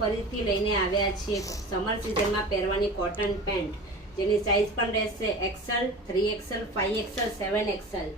ફરીથી લઈને આવ્યા છીએ સમર સિઝનમાં પહેરવાની કોટન પેન્ટ, જેની સાઇઝ પણ રહેશે XL, 3XL, 5XL, 7XL.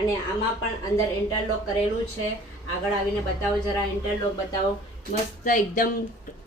અને આમાં પણ અંદર ઇન્ટરલોક કરેલું છે. આગળ આવીને બતાવો, જરા ઇન્ટરલોક બતાવો. મસ્ત એકદમ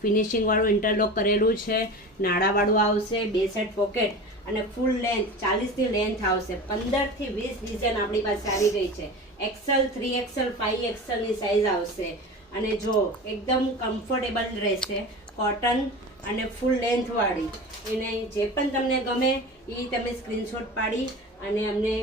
ફિનિશિંગ વાળું ઇન્ટરલોક કરેલું છે. નાળાવાળું આવશે, 2 સેટ પોકેટ અને ફૂલ લેન્થ 40 ની લેન્થ આવશે. 15 થી 20 ડિઝાઇન આપણી પાસે આવી ગઈ છે. XL, 3XL, 5XL ની સાઇઝ આવશે. અને જો એકદમ કમ્ફર્ટેબલ રહેશે, કોટન અને ફૂલ લેન્થ વાળી. એને જે પણ તમને ગમે એ તમે સ્ક્રીનશોટ પાડી અને અમને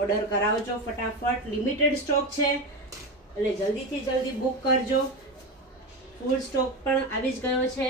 ઓર્ડર કરાવજો ફટાફટ. લિમિટેડ સ્ટોક છે એટલે જલ્દીથી જલ્દી બુક કરજો. ફૂલ સ્ટોક પણ આવી જ ગયો છે.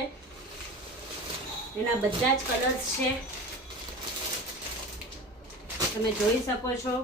એના બધા જ કલર્સ છે, તમે જોઈ શકો છો.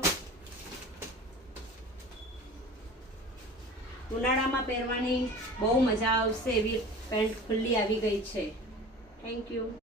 ઉનાળામાં પહેરવાની બહુ મજા આવશે એવી પેન્ટ ખુલ્લી આવી ગઈ છે. Thank you.